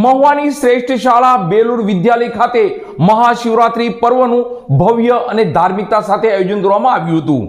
મહુવાની શ્રેષ્ઠ શાળા બેલુર વિદ્યાલય ખાતે મહાશિવરાત્રી પર્વનું ભવ્ય અને ધાર્મિકતા સાથે આયોજન કરવામાં આવ્યું હતું,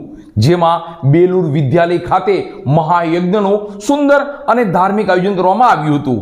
જેમાં બેલુર વિદ્યાલય ખાતે મહાયજ્ઞનું સુંદર અને ધાર્મિક આયોજન કરવામાં આવ્યું હતું।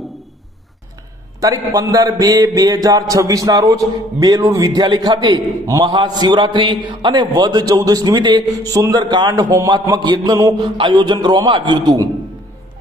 તારીખ 15/2/2026 ના રોજ બેલુર વિદ્યાલય ખાતે મહાશિવરાત્રી અને વદ ચૌદશ નિમિત્તે સુંદરકાંડ હોમાત્મક યજ્ઞનું આયોજન કરવામાં આવ્યું હતું।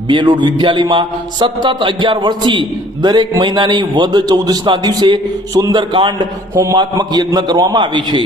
બેલુર વિદ્યાલયમાં સતત 11 વર્ષથી દરેક મહિનાની વદ ચૌદશના દિવસે સુંદરકાંડ હોમાત્મક યજ્ઞ કરવામાં આવે છે,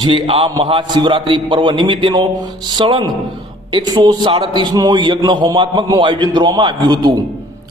જે આ મહાશિવરાત્રી પર્વ નિમિત્તેનો સળંગ 137મો યજ્ઞ હોમાત્મકનું આયોજન કરવામાં આવ્યું હતું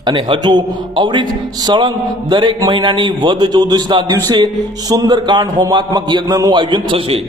અને હજુ અવરિત સળંગ દરેક મહિનાની વદ ચૌદશના દિવસે સુંદરકાંડ હોમાત્મક યજ્ઞનું આયોજન થશે।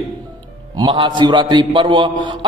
મહાશિવરાત્રી પર્વ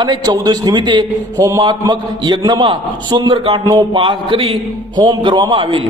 અને ચૌદશ નિમિત્તે હોમાત્મક યજ્ઞમાં સુંદરકાંડનો પાઠ કરી હોમ કરવામાં આવેલ।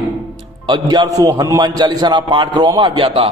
1100 હનુમાન ચાલીસાના પાઠ કરવામાં આવ્યા હતા।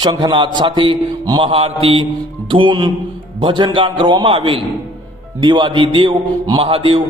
શંખનાદ સાથે મહાઆરતી, ધૂન, ભજનગાન કરવામાં આવેલ। દેવાધિદેવ મહાદેવ,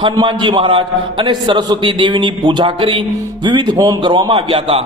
હનુમાનજી મહારાજ અને સરસ્વતી દેવીની પૂજા કરી વિવિધ હોમ કરવામાં આવ્યા હતા।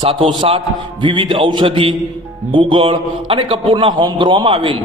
સાથોસાથ વિવિધ ઔષધિ, ગુગળ અને કપૂરના હોમ કરવામાં આવેલ।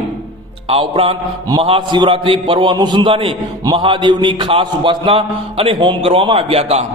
આ ઉપરાંત મહાશિવરાત્રી પર્વ અનુસંધાને મહાદેવની ખાસ ઉપાસના અને હોમ કરવામાં આવ્યા હતા।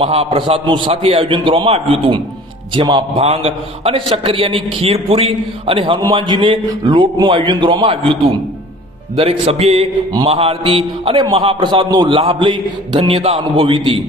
મહાપ્રસાદનું સાથે આયોજન કરવામાં આવ્યું હતું, જેમાં ભાંગ અને શક્કરિયાની ખીર પૂરી અને હનુમાનજીને લોટનું આયોજન કરવામાં આવ્યું હતું। દરેક સભ્યએ મહાઆરતી અને મહાપ્રસાદનો લાભ લઈ ધન્યતા અનુભવી હતી।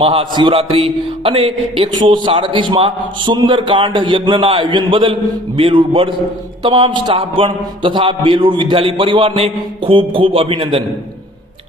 મહાશિવરાત્રી અને 137માં સુંદરકાંડ યજ્ઞના આયોજન બદલ બેલુર બર્ડ તમામ સ્ટાફગણ તથા બેલુર વિદ્યાલય પરિવારને ખૂબ ખૂબ અભિનંદન।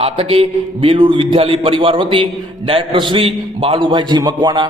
આ તકે બેલુર વિદ્યાલય પરિવાર વતી director Shri Balubhaiji Makwana,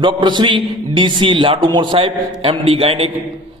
doctor Shri DC Ladumor સાહેબ MD gynaec,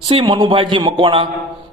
Shri Manubhaiji Makwana,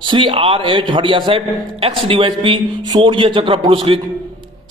Shri RH Hadiya સાહેબ એક્સ ડીવાયએસપી શૌર્ય ચક્ર પુરસ્કૃત,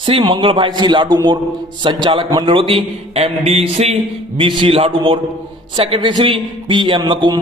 શ્રી મંગળભાઈસિંહ લાડુમોર, સંચાલક મંડળ વતી MD Shri BC Ladumor, secretary Shri PM Nakum,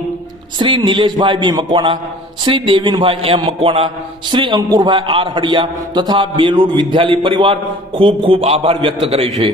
Shri Nileshbhai B Makwana, Shri Devinbhai M Makwana, Shri Ankurbhai R Hadiya તથા બેલુર વિદ્યાલય પરિવાર ખૂબ ખૂબ આભાર વ્યક્ત કરે છે।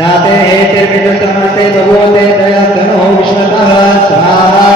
जाते हेतिर्विदु समस्ते भगवते दयाधनो विश्वतः स्वाहा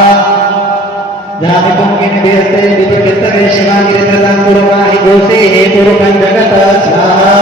जामि कुंकिन व्यस्ते विपकितवे शिवागिरिधरं पुरमाहि गोसे हे पुरुषं जगत स्वाहा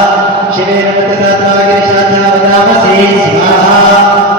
शिवे नमते सात्रागिरिशाचा वदामसि स्वाहा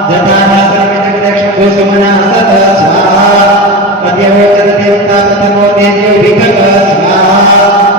जटानाकर्मि जगदक्ष गोसमना सद स्वाहा पद्यवोचर देवता कथमो देव्यो विभग स्वाहा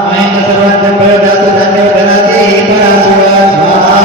महेन्द्र सर्वज्ञ परदातु धन्यो धनाति परासुर स्वाहा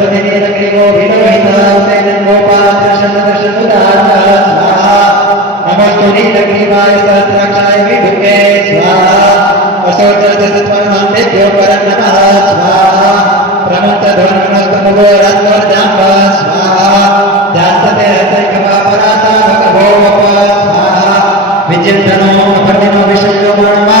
विचिन्तनो अपर्णनो विषयो स्वाहा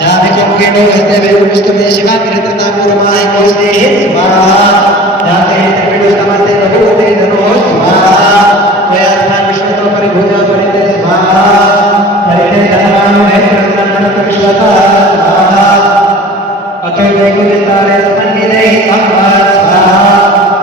जाति कुंकिनो हस्ते विष्णुवे शिवागिरिधरं पुरमाहि गोसे स्वाहा जाते त्रिविधु समस्ते भगवते धनो स्वाहा त्वयात्मा विष्णुतो परिभुजा परिते स्वाहा परिते धनवानो हे प्रसन्नत विश्वतः स्वाहा अतो देकुलितारे स्पन्दिने स्वाहा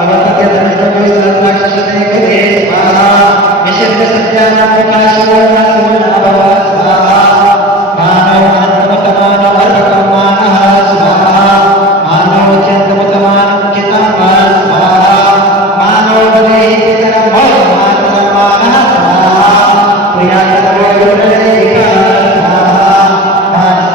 अवतके धनस्तमो सहस्राक्षते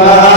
स्वाहा